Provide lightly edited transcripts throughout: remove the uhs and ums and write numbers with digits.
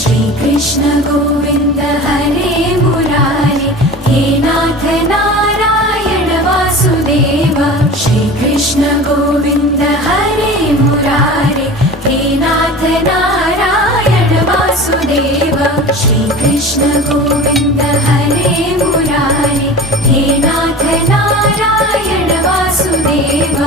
श्री कृष्ण गोविन्द हरे मुरारे हे नाथ नारायण वासुदेव श्री कृष्ण गोविन्द हरे मुरारे हे नाथ नारायण वासुदेव श्री कृष्ण गोविन्द हरे मुरारे हे नाथ नारायण वासुदेव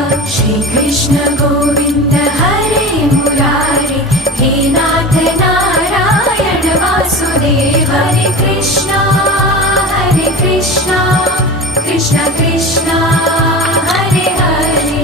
श्री कृष्ण गोविन्द हरे मुरारे हे नाथ नारायण वासुदेव हरे कृष्णा कृष्ण कृष्ण हरे हरे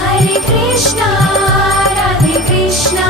हरे कृष्णा राधे कृष्णा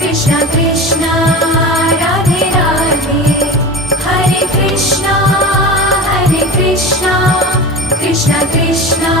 कृष्ण कृष्ण राधे राधे हरे कृष्णा कृष्ण कृष्ण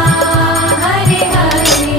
हरे हरे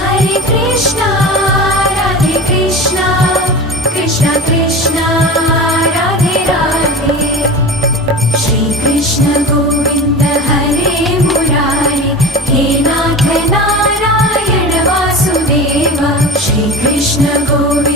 हरे कृष्णा राधे कृष्णा कृष्ण कृष्ण राधे राधे श्री कृष्ण गोविन्द हरे मुरारे हे नाथ नारायण वासुदेव श्री कृष्ण गोविन्द